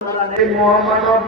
এই মহামানব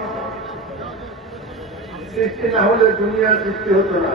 সৃষ্টি না হলে দুনিয়ার সৃষ্টি হতো না।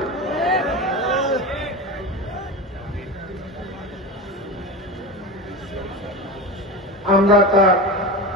আমরা তার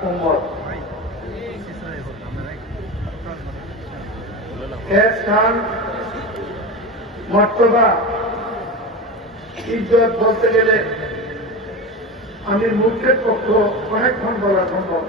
উম্মত। এর শান, মর্তবা, ইজ্জত বলতে গেলে আমি মুখের পক্ষ অনেকক্ষণ বলা সম্ভব।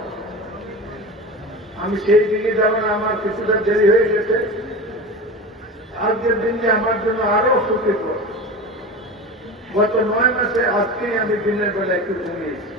আমি সেই দিকে যাব না, আমার কিছুটা দেরি হয়ে গেছে। আজকের দিনটি আমার জন্য আরো সুখীকর। গত 9 মাসে আজকেই আমি দিনের বেলা একটু ঘুমিয়েছি।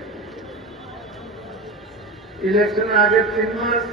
ইলেকশনের আগে 3 মাস,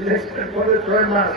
ইলেকশনের পরে 6 মাস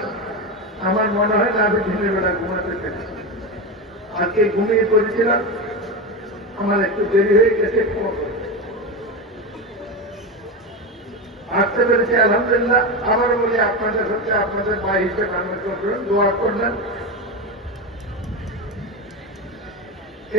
আমার মনে হয় না আমি দিনের বেলা ঘুমাতে পেরেছি। আজকে ঘুমিয়ে পড়েছিলাম, আমার একটু দেরি হয়ে গেছে। আসতে পেরেছি আলহামদুলিল্লাহ। আবারও বলি আপনাদের হচ্ছে আপনাদের ভাই হিসেবে আমি করবেন, দোয়া করবেন।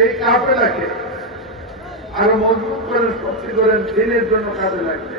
এই কাফেলাকে আরো মজবুত করেন, শক্তি করেন, দিনের জন্য কাজে লাগবে,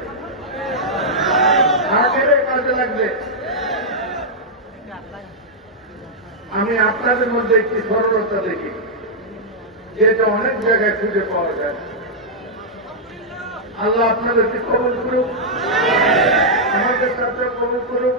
আখেরে কাজে লাগবে। আমি আপনাদের মধ্যে একটি সরলতা দেখি, যেটা অনেক জায়গায় খুঁজে পাওয়া যায়। আল্লাহ আপনাদেরকে কবুল করুক, আমাদের সাথে কবুল করুক,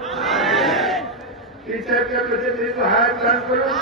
টিচারকে বেঁচে দীর্ঘ হায়াত দান করুক।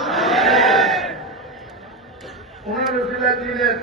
ওনার রসিলা দিনের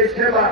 এই সেবা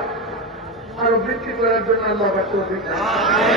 আরো বৃদ্ধি করার জন্য আল্লাহ তৌফিক দান করুন।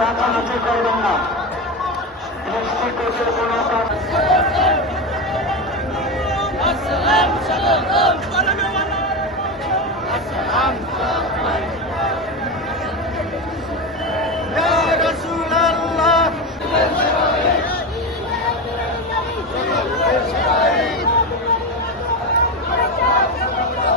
রাতারাতি করবেন না, নিশ্চিত কোনো